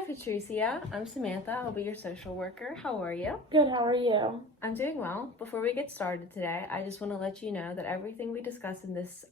Hi, Patricia. I'm Samantha. I'll be your social worker. How are you? Good, how are you? I'm doing well. Before we get started today, I just want to let you know that everything we discuss in this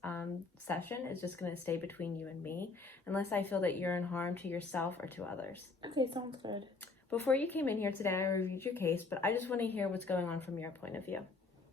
session is just going to stay between you and me, unless I feel that you're in harm to yourself or to others. Okay, sounds good. Before you came in here today, I reviewed your case, but I just want to hear what's going on from your point of view.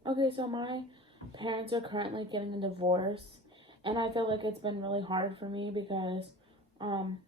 Okay, so my parents are currently getting a divorce, and I feel like it's been really hard for me because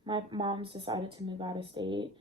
my mom's decided to move out of state,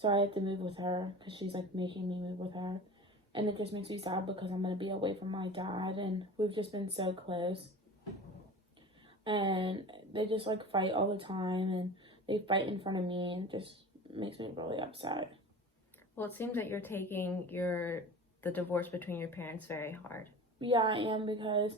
so I have to move with her because she's like making me move with her. And it just makes me sad because I'm going to be away from my dad, and we've just been so close. And they just like fight all the time, and they fight in front of me, and it just makes me really upset. Well, it seems that you're taking the divorce between your parents very hard. Yeah, I am because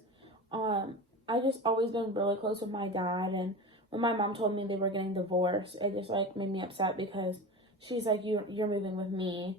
I just always been really close with my dad, and when my mom told me they were getting divorced, it just like made me upset because she's like, you're moving with me.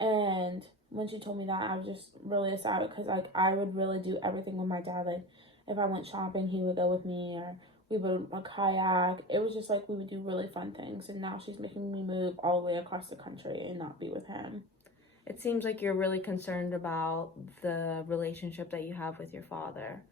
And when she told me that, I was just really sad because like I would really do everything with my dad. Like if I went shopping, he would go with me, or we would kayak. It was just like we would do really fun things, and now she's making me move all the way across the country and not be with him. It seems like you're really concerned about the relationship that you have with your father.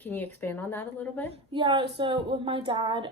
Can you expand on that a little bit? Yeah, so with my dad,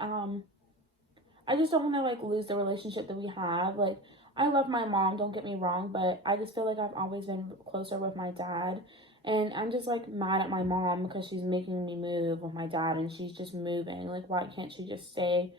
I just don't want to like lose the relationship that we have. Like I love my mom, don't get me wrong, but I just feel like I've always been closer with my dad. And I'm just like mad at my mom because she's making me move with my dad and she's just moving. Like why can't she just stay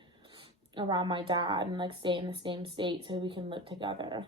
around my dad and like stay in the same state so we can live together?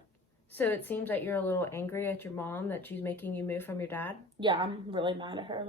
So it seems that you're a little angry at your mom that she's making you move from your dad. Yeah, I'm really mad at her.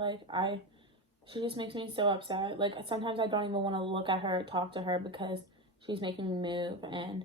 She just makes me so upset. Like sometimes I don't even want to look at her or talk to her because she's making me move and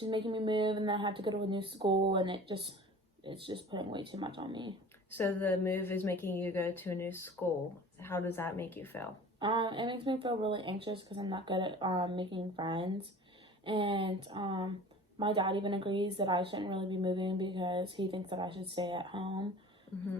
then I have to go to a new school and it's just putting way too much on me. So the move is making you go to a new school. How does that make you feel? It makes me feel really anxious because I'm not good at making friends, and my dad even agrees that I shouldn't really be moving because he thinks that I should stay at home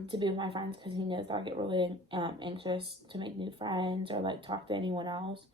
to be with my friends because he knows that I get really anxious to make new friends or like talk to anyone else,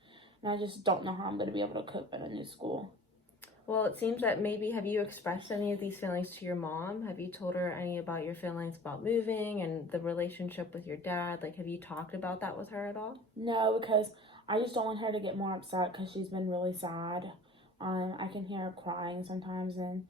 and I just don't know how I'm going to be able to cope in a new school. Well, it seems that maybe have you expressed any of these feelings to your mom? Have you told her any about your feelings about moving and the relationship with your dad? Like, have you talked about that with her at all? No, because I just don't want her to get more upset because she's been really sad. I can hear her crying sometimes and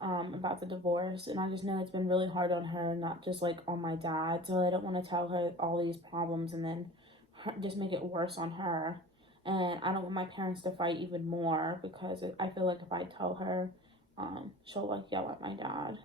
about the divorce, and I just know it's been really hard on her, not just like on my dad. So I don't want to tell her all these problems and then just make it worse on her. And I don't want my parents to fight even more because I feel like if I tell her, she'll like yell at my dad.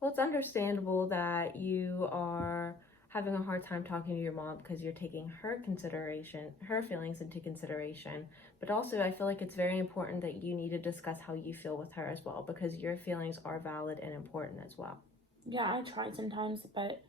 Well, it's understandable that you are having a hard time talking to your mom because you're taking her feelings into consideration. But also, I feel like it's very important that you need to discuss how you feel with her as well because your feelings are valid and important as well. Yeah, I tried sometimes, but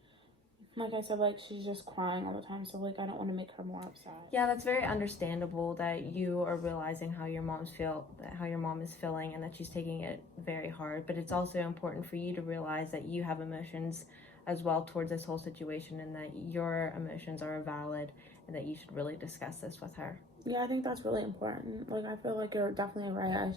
like I said, like she's just crying all the time, so like I don't want to make her more upset. Yeah, that's very understandable that you are realizing how your mom is feeling, and that she's taking it very hard. But it's also important for you to realize that you have emotions as well towards this whole situation, and that your emotions are valid, and that you should really discuss this with her. Yeah, I think that's really important. Like I feel like you're definitely right.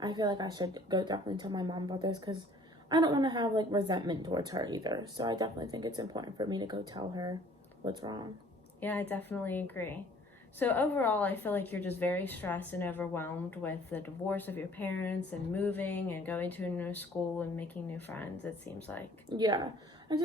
I feel like I should go definitely tell my mom about this because I don't want to have like resentment towards her either. So I definitely think it's important for me to go tell her what's wrong. Yeah, I definitely agree. So overall, I feel like you're just very stressed and overwhelmed with the divorce of your parents and moving and going to a new school and making new friends, it seems like. Yeah, I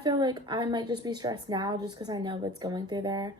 feel like I might just be stressed now just because I know what's going through there.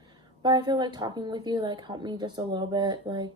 But I feel like talking with you like helped me just a little bit. Like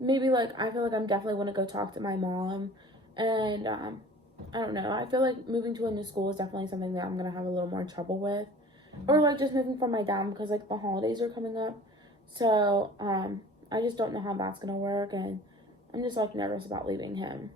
maybe like I feel like I'm definitely want to go talk to my mom, and I don't know. I feel like moving to a new school is definitely something that I'm gonna have a little more trouble with, or like just moving from my dad because like the holidays are coming up. So I just don't know how that's gonna work, and I'm just like nervous about leaving him.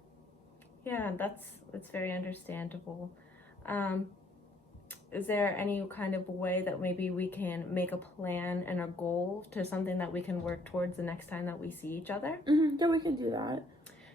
Yeah, that's very understandable. Um, is there any kind of way that maybe we can make a plan and a goal to something that we can work towards the next time that we see each other? Yeah, we can do that.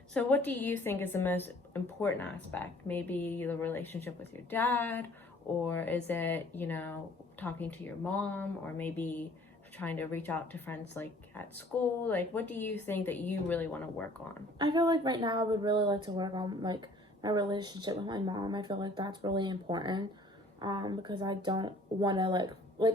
So, what do you think is the most important aspect? Maybe the relationship with your dad, or is it, talking to your mom, or maybe trying to reach out to friends like at school? Like, what do you think that you really want to work on? I feel like right now I would really like to work on like my relationship with my mom. I feel like that's really important, because I don't want to like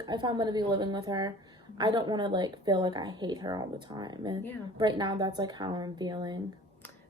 if I'm gonna be living with her, I don't want to like feel like I hate her all the time. And Yeah. right now that's like how I'm feeling.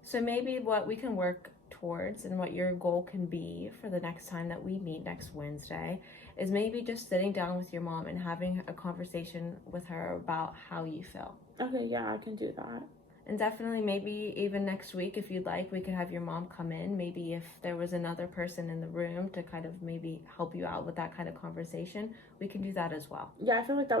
So maybe what we can work towards and what your goal can be for the next time that we meet next Wednesday is maybe just sitting down with your mom and having a conversation with her about how you feel. Okay, yeah, I can do that. And definitely maybe even next week, if you'd like, we could have your mom come in. Maybe if there was another person in the room to kind of maybe help you out with that kind of conversation, we can do that as well. Yeah, I feel like that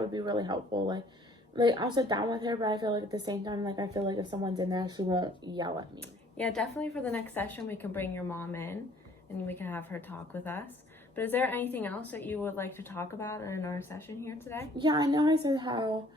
would be really helpful. Like I'll sit down with her, but I feel like at the same time, like I feel like if someone's in there, she won't yell at me. Yeah, definitely for the next session, we can bring your mom in and we can have her talk with us. But is there anything else that you would like to talk about in our session here today? Yeah, I know I said how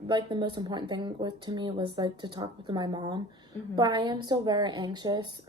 like the most important thing to me was like to talk with my mom, but I am still very anxious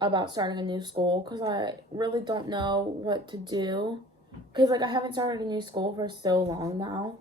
about starting a new school because I really don't know what to do, because like I haven't started a new school for so long now,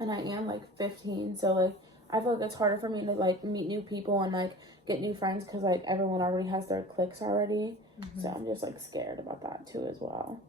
and I am like 15, so like I feel like it's harder for me to like meet new people and like get new friends because like everyone already has their cliques already. So I'm just like scared about that too as well.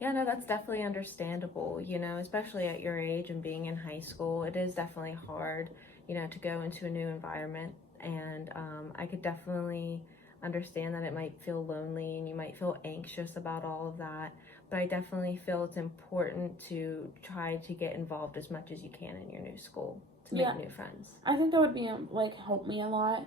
Yeah, no, that's definitely understandable, you know, especially at your age and being in high school. It is definitely hard, you know, to go into a new environment. And I could definitely understand that it might feel lonely and you might feel anxious about all of that. But I definitely feel it's important to try to get involved as much as you can in your new school to make new friends. I think that would be like help me a lot.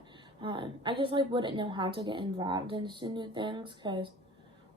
I just like wouldn't know how to get involved into new things because,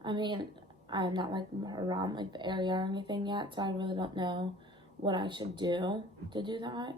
I mean, I'm not like around like the area or anything yet, so I really don't know what I should do to do that.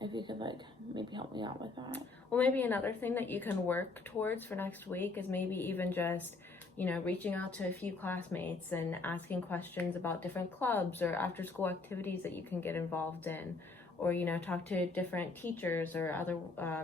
If you could like maybe help me out with that. Well, maybe another thing that you can work towards for next week is maybe even just, you know, reaching out to a few classmates and asking questions about different clubs or after school activities that you can get involved in. Or, you know, talk to different teachers or other,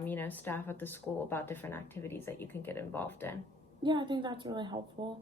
you know, staff at the school about different activities that you can get involved in. Yeah, I think that's really helpful.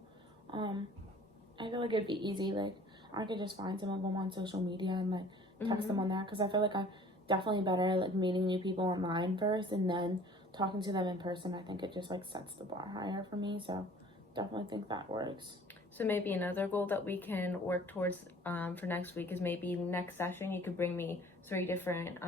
I feel like it'd be easy. Like, I could just find some of them on social media and, like, text them on there. Because I feel like I'm definitely better at, like, meeting new people online first and then talking to them in person. I think it just, like, sets the bar higher for me. So, definitely think that works. So maybe another goal that we can work towards for next week is maybe next session you could bring me 3 different,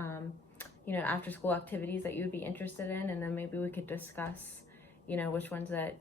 you know, after school activities that you would be interested in, and then maybe we could discuss, you know, which ones that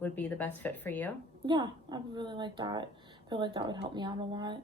would be the best fit for you. Yeah, I would really like that. I feel like that would help me out a lot.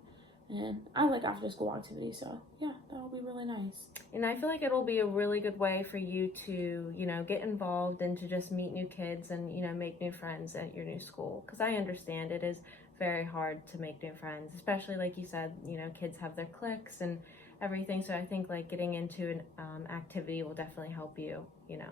And I like after school activities, so yeah, that would be really nice. And I feel like it'll be a really good way for you to, you know, get involved and to just meet new kids and, you know, make new friends at your new school. Because I understand it is very hard to make new friends, especially like you said, you know, kids have their cliques and everything. So I think like getting into an activity will definitely help you, you know,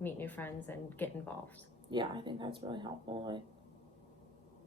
meet new friends and get involved. Yeah, I think that's really helpful. Like,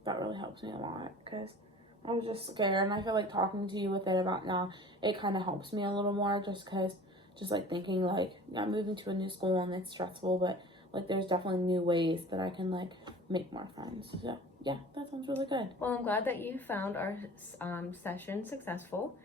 that really helps me a lot because I was just scared, and I feel like talking to you with it about now, it kind of helps me a little more just because, just like thinking like, yeah, I'm moving to a new school and it's stressful, but like there's definitely new ways that I can like make more friends. So yeah, that sounds really good. Well, I'm glad that you found our session successful.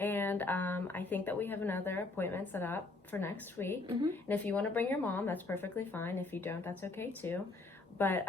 And I think that we have another appointment set up for next week. And if you want to bring your mom, that's perfectly fine. If you don't, that's okay too. But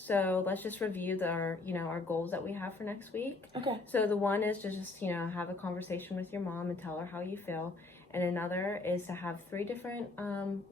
so let's just review our, you know, our goals that we have for next week. Okay. So the one is to just, you know, have a conversation with your mom and tell her how you feel. And another is to have 3 different,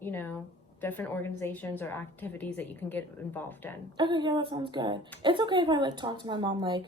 you know, different organizations or activities that you can get involved in. Okay, yeah, that sounds good. It's okay if I like talk to my mom, like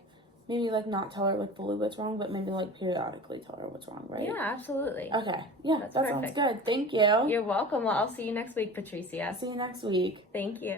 maybe like not tell her like fully what's wrong, but maybe like periodically tell her what's wrong, right? Yeah, absolutely. Okay. Yeah, That's that perfect. sounds good. Thank you. You're welcome. Well, I'll see you next week, Patricia. See you next week. Thank you.